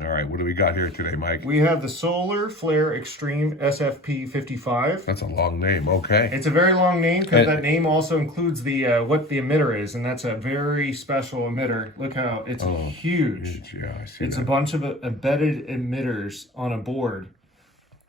All right, what do we got here today, Mike? We have the Solar Flare Extreme SFP55. That's a long name. Okay. It's a very long name because that name also includes the what the emitter is, and that's a very special emitter. Look how it's huge. Yeah, I see It's that. a bunch of embedded emitters on a board,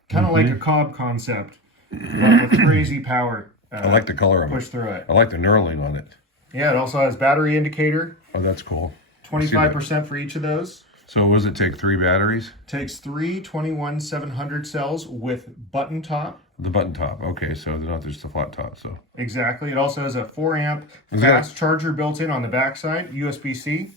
kind of like a Cobb concept, but with crazy power. I like the color of it. Push through it. I like the knurling on it. Yeah, it also has battery indicator. Oh, that's cool. 25% for each of those. So what does it take, 3 batteries? Takes 3 21-700 cells with button top. The button top. Okay, so they're not just a flat top. So Exactly. It also has a 4 amp fast charger built in on the backside, USB-C.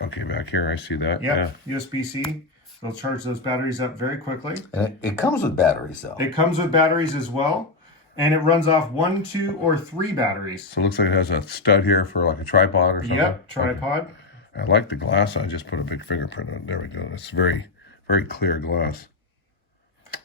Okay, back here I see that. Yep, yeah. USB-C. They'll charge those batteries up very quickly. And it comes with batteries, though. It comes with batteries as well. And it runs off 1, 2, or 3 batteries. So it looks like it has a stud here for like a tripod or something. Yep, tripod. Okay. I like the glass. I just put a big fingerprint on it. There we go. It's very, very clear glass.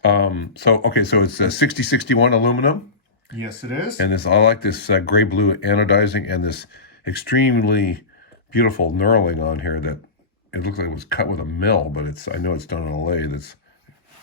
So it's a 6061 aluminum. Yes, it is. And I like this gray blue anodizing and this extremely beautiful knurling on here that it looks like it was cut with a mill, but I know it's done on a lathe. It's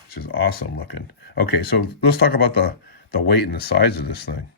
just awesome looking. Okay, so let's talk about the weight and the size of this thing.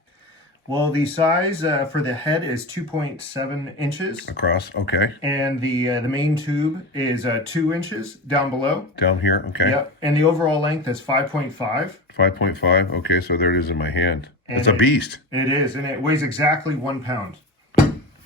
Well, the size for the head is 2.7 inches. Across, okay. And the main tube is 2 inches down below. Down here, okay. Yep. And the overall length is 5.5. 5.5, okay, so there it is in my hand. And it's a beast. It is, and it weighs exactly 1 pound.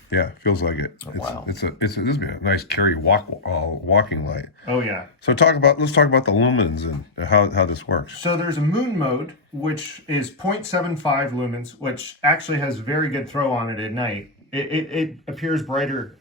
Yeah, feels like it. Wow. This would be a nice carry walking light. Oh yeah. So let's talk about the lumens and how this works. So there's a moon mode, which is 0.75 lumens, which actually has very good throw on it at night. It appears brighter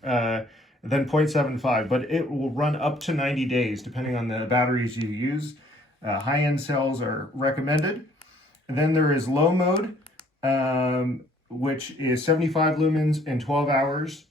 than 0.75, but it will run up to 90 days depending on the batteries you use. High-end cells are recommended. And then there is low mode, which is 75 lumens in 12 hours.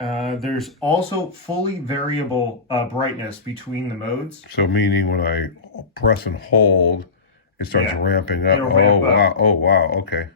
There's also fully variable brightness between the modes. So meaning when I press and hold, it starts ramping up. It'll ramp up. Wow. Oh, wow. Okay.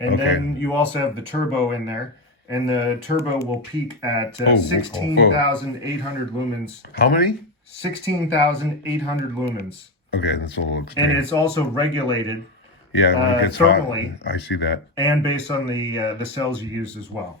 And then you also have the turbo in there. And the turbo will peak at 16,800 lumens. How many? 16,800 lumens. Okay, that's a little extreme. And it's also regulated. Yeah, when it gets thermally, hot, I see that. And based on the cells you use as well.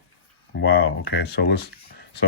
Wow. Okay. So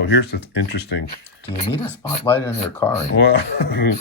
here's the interesting. Do you need a spotlight in your car? Well, I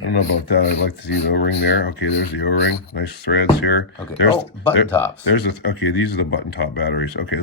don't know about that. I'd like to see the O-ring there. Okay, there's the O-ring. Nice threads here. Okay. There's button tops. Okay, these are the button top batteries. Okay.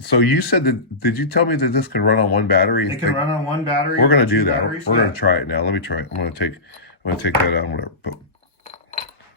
So you said that. Did you tell me that this can run on one battery? It can run on one battery. We're gonna do that. Batteries, We're gonna try it now. Let me try it. I'm gonna take that out. I'm gonna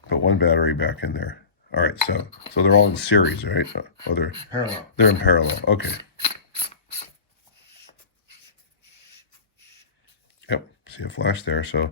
put one battery back in there. All right, so they're all in series, right? Oh, they're parallel. They're in parallel. Okay. Yep. See a flash there. So,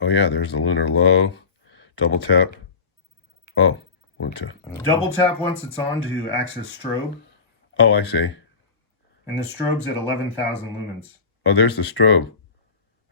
oh yeah, there's the lunar low. Double tap. Oh, went to double tap once it's on to access strobe. Oh, I see. And the strobe's at 11,000 lumens. Oh, there's the strobe.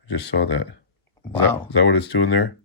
I just saw that. Wow. Is that what it's doing there?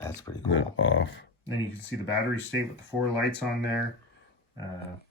That's pretty cool. Off. Then you can see the battery state with the 4 lights on there,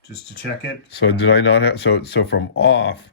just to check it. So did I not have so from off?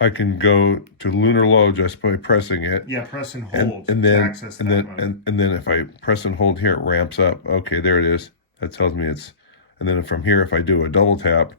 I can go to lunar low just by pressing it. Yeah, press and hold and then to access that mode. And then if I press and hold here, it ramps up. Okay, there it is. That tells me it's. And then from here, if I do a double tap,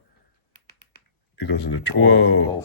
it goes into. Whoa.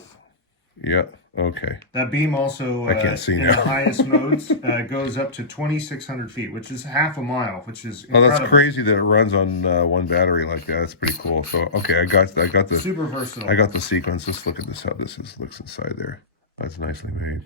Yeah. Okay. That beam also, I can't see in now. the highest modes, goes up to 2,600 feet, which is half a mile, which is incredible. Oh, that's crazy that it runs on one battery like that. That's pretty cool. So, okay, I got the super versatile. I got the sequence. Let's look at this. How looks inside there. That's nicely made.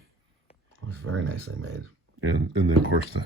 It's very nicely made. And then of course the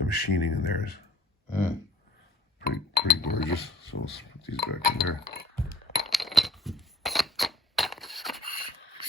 machining in there is pretty gorgeous. So let's put these back in there.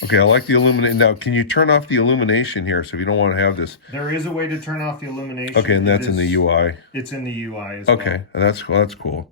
Okay, I like the illumination. Now, can you turn off the illumination here? So if you don't want to have this. There is a way to turn off the illumination. Okay, and that's in the UI. It's in the UI as well. Okay, that's cool.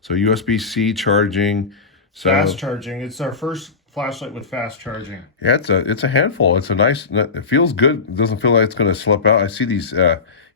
So USB-C charging. So fast charging. It's our first flashlight with fast charging. Yeah, it's a handful. It's a nice. It feels good. It doesn't feel like it's going to slip out. I see these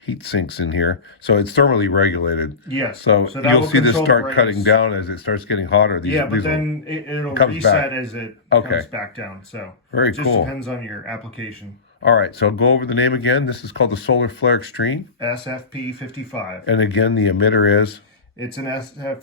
heat sinks in here, so it's thermally regulated. Yes. So, that you'll will see this control the start brakes. cutting down as it starts getting hotter. Yeah, but then it'll comes reset back. as it Okay. comes back down. So Very it just cool. depends on your application. All right, so go over the name again. This is called the Solar Flare Extreme. SFP55. And again, the emitter is? It's an SFP55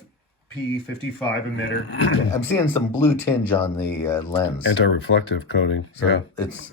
emitter. I'm seeing some blue tinge on the lens. Anti-reflective coating. So yeah. it's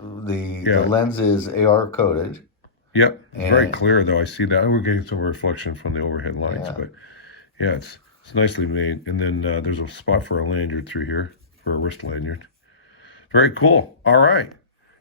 the lens is AR coated. Yep. It's very clear, though. I see that. We're getting some reflection from the overhead lights. Yeah. But, yeah, it's nicely made. And then there's a spot for a lanyard through here, for a wrist lanyard. Very cool. All right.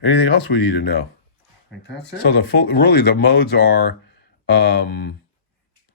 Anything else we need to know? I think that's it. So the modes are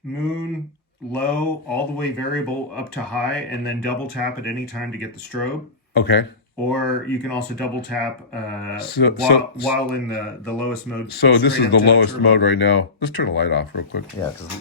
moon, low, all the way variable up to high, and then double tap at any time to get the strobe. okay. Or you can also double tap while in the lowest mode. So this straight is up the to lowest turbo. mode right now. Let's turn the light off real quick. Yeah, 'cause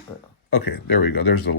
Okay, there we go. There's the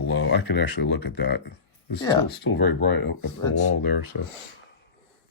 low. I can actually look at that. It's still very bright up the wall there. So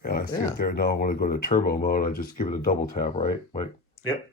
yeah, I see it there. Now I want to go to turbo mode. I just give it a double tap, right? Like, Yep.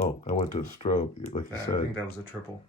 oh, I went to strobe, like you I said. think that was a triple.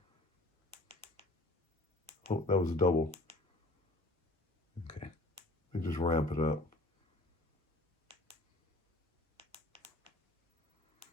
Oh, that was a double. okay. And just ramp it up.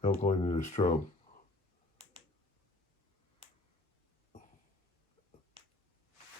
Now going into strobe.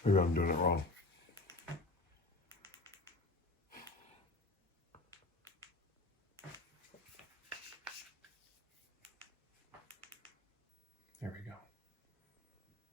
Maybe I'm doing it wrong. There we go.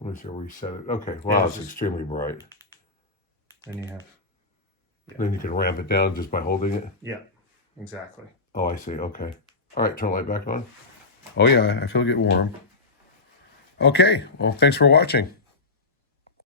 Let me see, reset it. Okay, wow, it's extremely bright. Then you have. Then you can ramp it down just by holding it. Yeah, exactly. Oh, I see. Okay. All right, turn the light back on. Oh, yeah, I feel it get warm. Okay, well, thanks for watching.